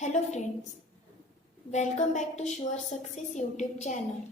Hello friends, welcome back to Sure Success YouTube channel.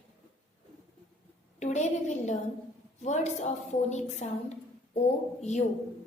Today we will learn words of phonic sound O-U.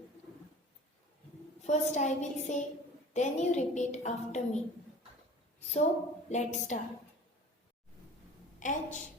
First I will say, then you repeat after me. So let's start. H-O-U-S-E,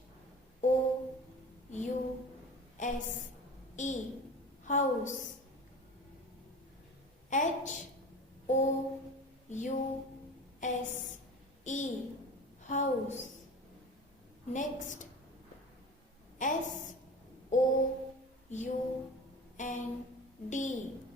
house. H-O-U-S-E, house. Next, S-O-U-N-D,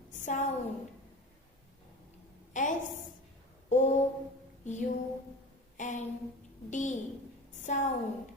sound. S-O-U-N-D, sound.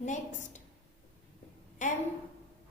Next, M-O-U-S-E,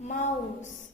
mouse.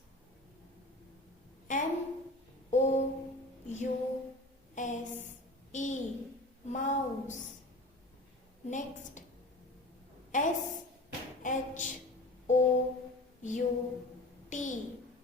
M-O-U-S-E, mouse. Next, S-H-O-U-T,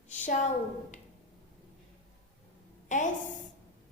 shout. S-H-O-U-T,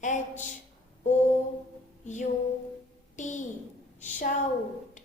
shout.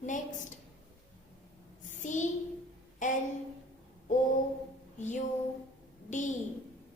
Next, C-L-O-U-D,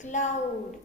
cloud.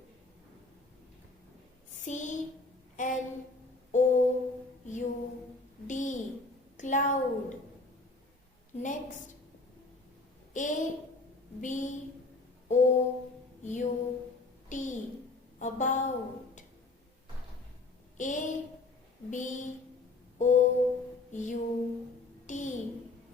C-L-O-U-D, cloud. Next, A-B-O-U-T, about. A-B-O-U-T,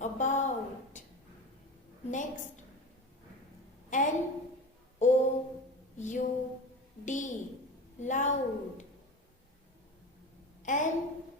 about. Next, L-O-U-D, loud. L-O-U-D,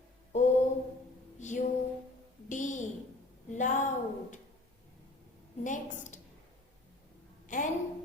loud. Next, N-O-U-N,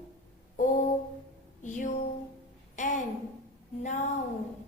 noun.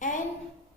N-O-U-N,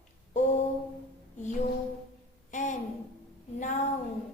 noun.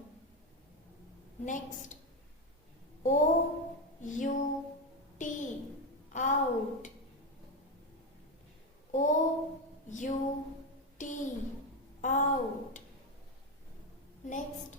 Next, O-U-T, out. O-U-T, out. Next,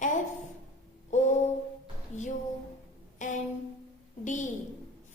F-O-U-N-D,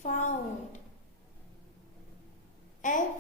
found. F-O-U-N-D,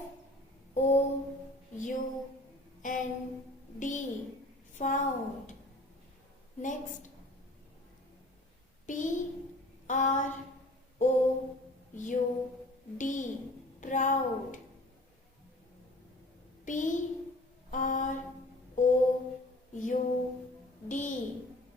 found. Next, P-R-O-U-D, proud. P-R-O-U-D,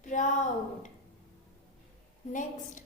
proud. Next,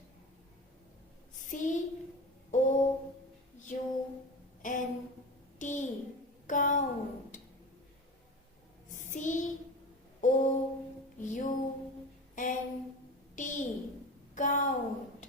C-O-U-N-T, count. C-O-U-N-T, count.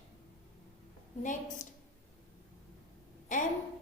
Next, M-O-U-T-H,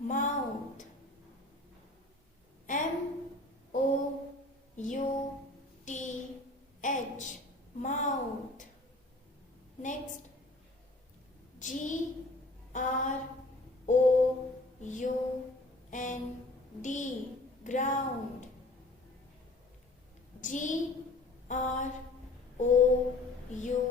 mouth. M-O-U-T-H, mouth. Next, G-R-O-U-N-D, ground. G-R-O-U-N-D,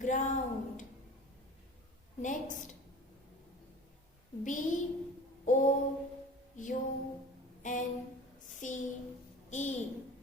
ground. Next, B-O-U-N-C-E,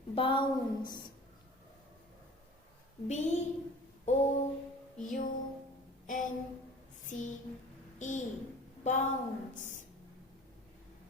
bounce. B-O-U-N-C-E, bounce.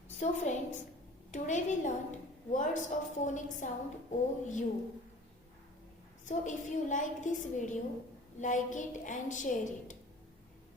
So friends, today we learned words of phonic sound O-U. So if you like this video, like it and share it.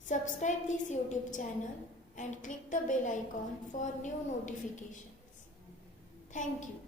Subscribe this YouTube channel and click the bell icon for new notifications. Thank you.